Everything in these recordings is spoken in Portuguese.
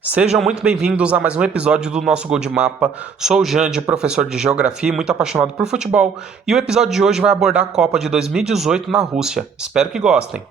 Sejam muito bem-vindos a mais um episódio do nosso Gol de Mapa. Sou o Jande, professor de Geografia e muito apaixonado por futebol, e o episódio de hoje vai abordar a Copa de 2018 na Rússia. Espero que gostem.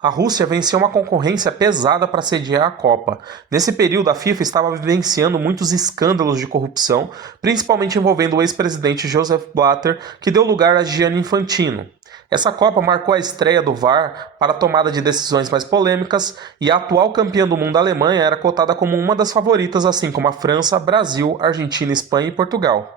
A Rússia venceu uma concorrência pesada para sediar a Copa. Nesse período, a FIFA estava vivenciando muitos escândalos de corrupção, principalmente envolvendo o ex-presidente Joseph Blatter, que deu lugar a Gianni Infantino. Essa Copa marcou a estreia do VAR para a tomada de decisões mais polêmicas, e a atual campeã do mundo, a Alemanha, era cotada como uma das favoritas, assim como a França, Brasil, Argentina, Espanha e Portugal.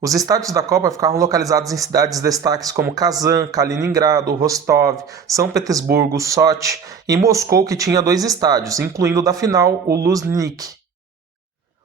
Os estádios da Copa ficaram localizados em cidades destaques como Kazan, Kaliningrado, Rostov, São Petersburgo, Sochi e Moscou, que tinha dois estádios, incluindo o da final, o Luzhniki.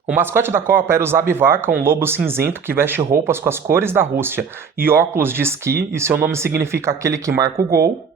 O mascote da Copa era o Zabivaka, um lobo cinzento que veste roupas com as cores da Rússia e óculos de esqui, e seu nome significa aquele que marca o gol.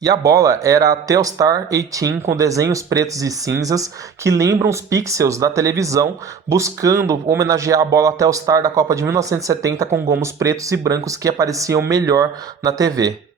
E a bola era a Telstar 18 com desenhos pretos e cinzas que lembram os pixels da televisão, buscando homenagear a bola Telstar da Copa de 1970 com gomos pretos e brancos que apareciam melhor na TV.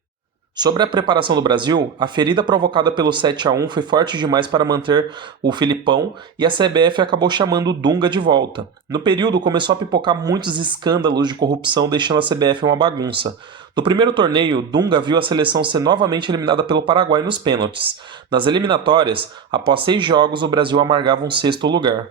Sobre a preparação do Brasil, a ferida provocada pelo 7-1 foi forte demais para manter o Filipão e a CBF acabou chamando o Dunga de volta. No período, começou a pipocar muitos escândalos de corrupção, deixando a CBF uma bagunça. No primeiro torneio, Dunga viu a seleção ser novamente eliminada pelo Paraguai nos pênaltis. Nas eliminatórias, após 6 jogos, o Brasil amargava um sexto lugar.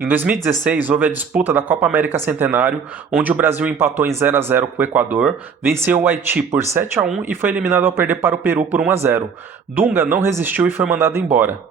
Em 2016, houve a disputa da Copa América Centenário, onde o Brasil empatou em 0-0 com o Equador, venceu o Haiti por 7-1 e foi eliminado ao perder para o Peru por 1-0. Dunga não resistiu e foi mandado embora.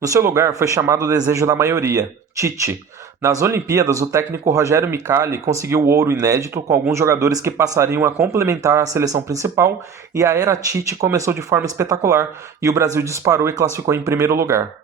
No seu lugar foi chamado o desejo da maioria, Tite. Nas Olimpíadas, o técnico Rogério Micali conseguiu o ouro inédito com alguns jogadores que passariam a complementar a seleção principal, e a era Tite começou de forma espetacular e o Brasil disparou e classificou em primeiro lugar.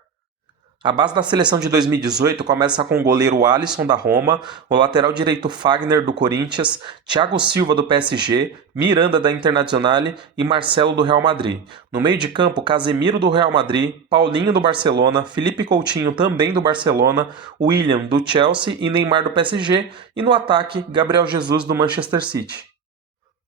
A base da seleção de 2018 começa com o goleiro Alisson da Roma, o lateral direito Fagner do Corinthians, Thiago Silva do PSG, Miranda da Internazionale e Marcelo do Real Madrid. No meio de campo, Casemiro do Real Madrid, Paulinho do Barcelona, Felipe Coutinho também do Barcelona, William do Chelsea e Neymar do PSG, e no ataque, Gabriel Jesus do Manchester City.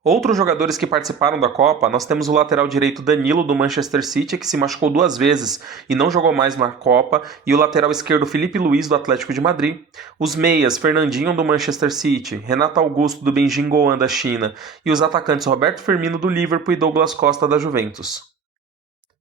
Outros jogadores que participaram da Copa, nós temos o lateral direito Danilo do Manchester City, que se machucou 2 vezes e não jogou mais na Copa, e o lateral esquerdo Felipe Luiz do Atlético de Madrid. Os meias Fernandinho do Manchester City, Renato Augusto do Beijing Goan da China, e os atacantes Roberto Firmino do Liverpool e Douglas Costa da Juventus.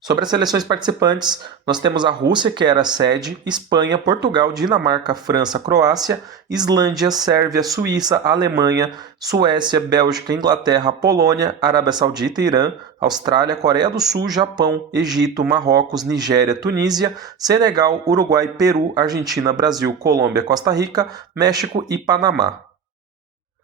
Sobre as seleções participantes, nós temos a Rússia, que era a sede, Espanha, Portugal, Dinamarca, França, Croácia, Islândia, Sérvia, Suíça, Alemanha, Suécia, Bélgica, Inglaterra, Polônia, Arábia Saudita, Irã, Austrália, Coreia do Sul, Japão, Egito, Marrocos, Nigéria, Tunísia, Senegal, Uruguai, Peru, Argentina, Brasil, Colômbia, Costa Rica, México e Panamá.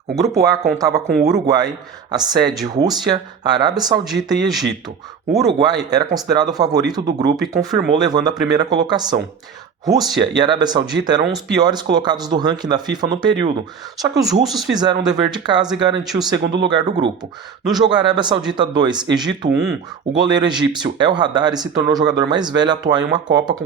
O grupo A contava com o Uruguai, a sede Rússia, Arábia Saudita e Egito. O Uruguai era considerado o favorito do grupo e confirmou levando a primeira colocação. Rússia e Arábia Saudita eram os piores colocados do ranking da FIFA no período, só que os russos fizeram o dever de casa e garantiu o segundo lugar do grupo. No jogo Arábia Saudita 2, Egito 1, o goleiro egípcio El Haddari se tornou o jogador mais velho a atuar em uma Copa com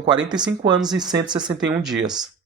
45 anos e 161 dias.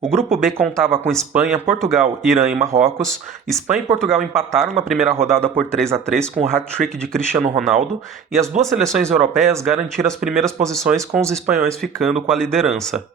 O grupo B contava com Espanha, Portugal, Irã e Marrocos. Espanha e Portugal empataram na primeira rodada por 3-3 com o hat-trick de Cristiano Ronaldo, e as duas seleções europeias garantiram as primeiras posições, com os espanhóis ficando com a liderança.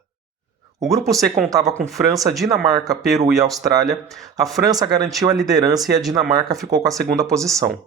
O grupo C contava com França, Dinamarca, Peru e Austrália. A França garantiu a liderança e a Dinamarca ficou com a segunda posição.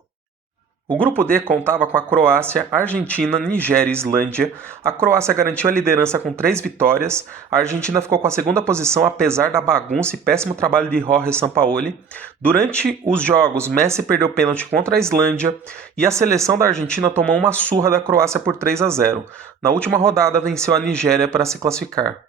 O grupo D contava com a Croácia, Argentina, Nigéria e Islândia. A Croácia garantiu a liderança com 3 vitórias. A Argentina ficou com a segunda posição apesar da bagunça e péssimo trabalho de Jorge Sampaoli. Durante os jogos, Messi perdeu pênalti contra a Islândia e a seleção da Argentina tomou uma surra da Croácia por 3-0. Na última rodada, venceu a Nigéria para se classificar.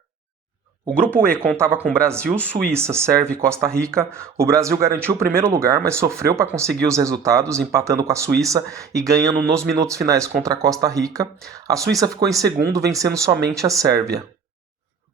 O grupo E contava com Brasil, Suíça, Sérvia e Costa Rica. O Brasil garantiu o primeiro lugar, mas sofreu para conseguir os resultados, empatando com a Suíça e ganhando nos minutos finais contra a Costa Rica. A Suíça ficou em segundo, vencendo somente a Sérvia.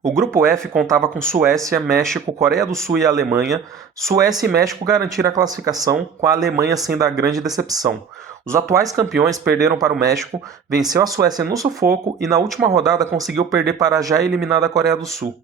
O grupo F contava com Suécia, México, Coreia do Sul e Alemanha. Suécia e México garantiram a classificação, com a Alemanha sendo a grande decepção. Os atuais campeões perderam para o México, venceu a Suécia no sufoco e na última rodada conseguiu perder para a já eliminada Coreia do Sul.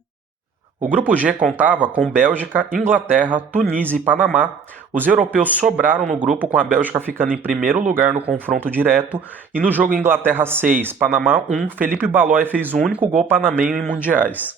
O grupo G contava com Bélgica, Inglaterra, Tunísia e Panamá. Os europeus sobraram no grupo, com a Bélgica ficando em primeiro lugar no confronto direto, e no jogo Inglaterra 6, Panamá 1, Felipe Balói fez o único gol panamenho em mundiais.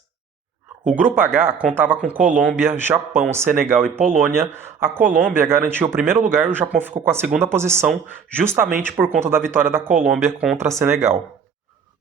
O grupo H contava com Colômbia, Japão, Senegal e Polônia. A Colômbia garantiu o primeiro lugar e o Japão ficou com a segunda posição, justamente por conta da vitória da Colômbia contra Senegal.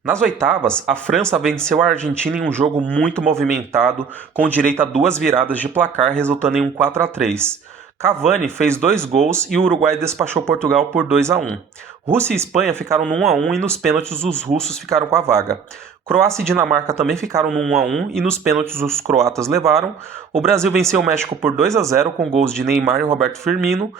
Nas oitavas, a França venceu a Argentina em um jogo muito movimentado, com direito a 2 viradas de placar, resultando em um 4-3. Cavani fez 2 gols e o Uruguai despachou Portugal por 2-1. Rússia e Espanha ficaram no 1-1 e nos pênaltis os russos ficaram com a vaga. Croácia e Dinamarca também ficaram no 1-1 e nos pênaltis os croatas levaram. O Brasil venceu o México por 2-0 com gols de Neymar e Roberto Firmino.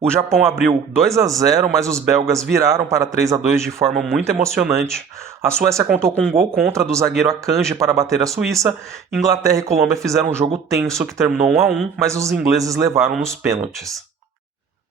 O Japão abriu 2-0, mas os belgas viraram para 3-2 de forma muito emocionante. A Suécia contou com um gol contra do zagueiro Akanji para bater a Suíça. Inglaterra e Colômbia fizeram um jogo tenso que terminou 1-1, mas os ingleses levaram nos pênaltis.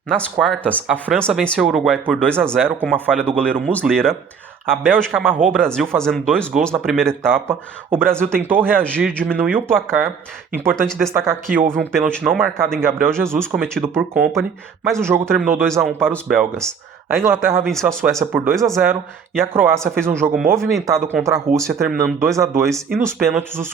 Nas quartas, a França venceu o Uruguai por 2-0 com uma falha do goleiro Muslera. A Bélgica amarrou o Brasil fazendo 2 gols na primeira etapa. O Brasil tentou reagir, diminuiu o placar. Importante destacar que houve um pênalti não marcado em Gabriel Jesus, cometido por Kompany, mas o jogo terminou 2-1 para os belgas. A Inglaterra venceu a Suécia por 2-0 e a Croácia fez um jogo movimentado contra a Rússia, terminando 2-2, e nos pênaltis os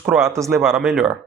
croatas levaram a melhor.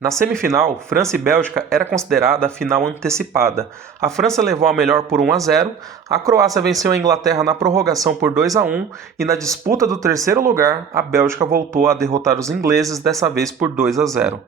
Na semifinal, França e Bélgica era considerada a final antecipada. A França levou a melhor por 1-0, a Croácia venceu a Inglaterra na prorrogação por 2-1 e na disputa do terceiro lugar, a Bélgica voltou a derrotar os ingleses, dessa vez por 2-0.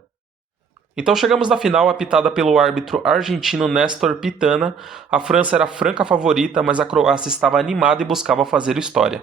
Então chegamos na final, apitada pelo árbitro argentino Néstor Pitana. A França era a franca favorita, mas a Croácia estava animada e buscava fazer história.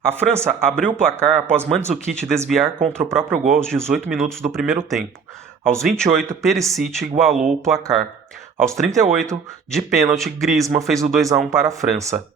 A França abriu o placar após Mandzukic desviar contra o próprio gol aos 18 minutos do primeiro tempo. Aos 28, Perisic igualou o placar. Aos 38, de pênalti, Griezmann fez o 2-1 para a França.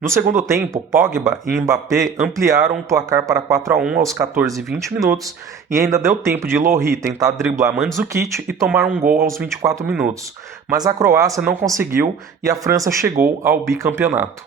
No segundo tempo, Pogba e Mbappé ampliaram o placar para 4-1 aos 14 e 20 minutos e ainda deu tempo de Lohri tentar driblar Mandzukic e tomar um gol aos 24 minutos, mas a Croácia não conseguiu e a França chegou ao bicampeonato.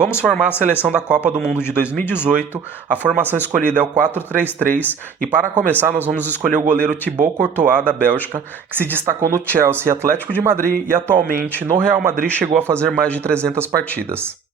Vamos formar a seleção da Copa do Mundo de 2018, a formação escolhida é o 4-3-3 e para começar nós vamos escolher o goleiro Thibaut Courtois da Bélgica, que se destacou no Chelsea e Atlético de Madrid e atualmente no Real Madrid chegou a fazer mais de 300 partidas.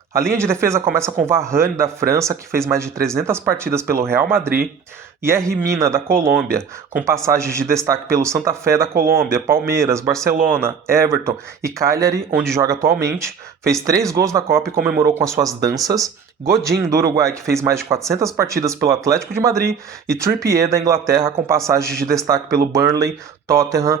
A linha de defesa começa com Varane da França, que fez mais de 300 partidas pelo Real Madrid, e Yerry Mina da Colômbia, com passagens de destaque pelo Santa Fé da Colômbia, Palmeiras, Barcelona, Everton e Cagliari, onde joga atualmente, fez 3 gols na Copa e comemorou com as suas danças. Godin do Uruguai, que fez mais de 400 partidas pelo Atlético de Madrid, e Trippier da Inglaterra, com passagens de destaque pelo Burnley, Tottenham,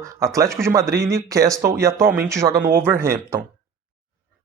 Atlético de Madrid e Newcastle e atualmente joga no Wolverhampton.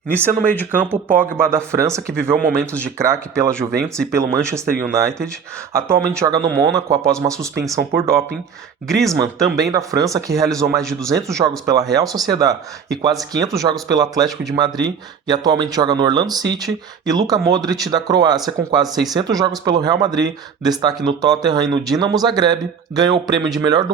Iniciando no meio de campo, Pogba da França, que viveu momentos de craque pela Juventus e pelo Manchester United, atualmente joga no Mônaco após uma suspensão por doping. Griezmann, também da França, que realizou mais de 200 jogos pela Real Sociedad e quase 500 jogos pelo Atlético de Madrid e atualmente joga no Orlando City. E Luka Modric da Croácia, com quase 600 jogos pelo Real Madrid, destaque no Tottenham e no Dinamo Zagreb, ganhou o prêmio de melhor do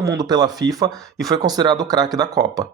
mundo pela FIFA e foi considerado o craque da Copa.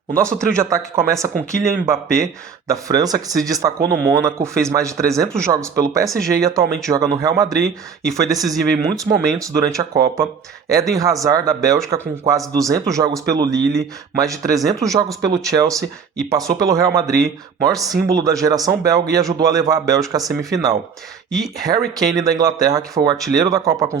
O nosso trio de ataque começa com Kylian Mbappé, da França, que se destacou no Mônaco, fez mais de 300 jogos pelo PSG e atualmente joga no Real Madrid e foi decisivo em muitos momentos durante a Copa. Eden Hazard, da Bélgica, com quase 200 jogos pelo Lille, mais de 300 jogos pelo Chelsea e passou pelo Real Madrid, maior símbolo da geração belga e ajudou a levar a Bélgica à semifinal. E Harry Kane, da Inglaterra, que foi o artilheiro da Copa com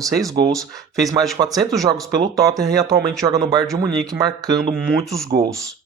6 gols, fez mais de 400 jogos pelo Tottenham e atualmente joga no Bayern de Munique, marcando muitos gols.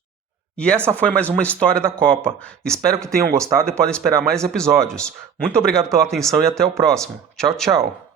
E essa foi mais uma história da Copa. Espero que tenham gostado e podem esperar mais episódios. Muito obrigado pela atenção e até o próximo. Tchau, tchau.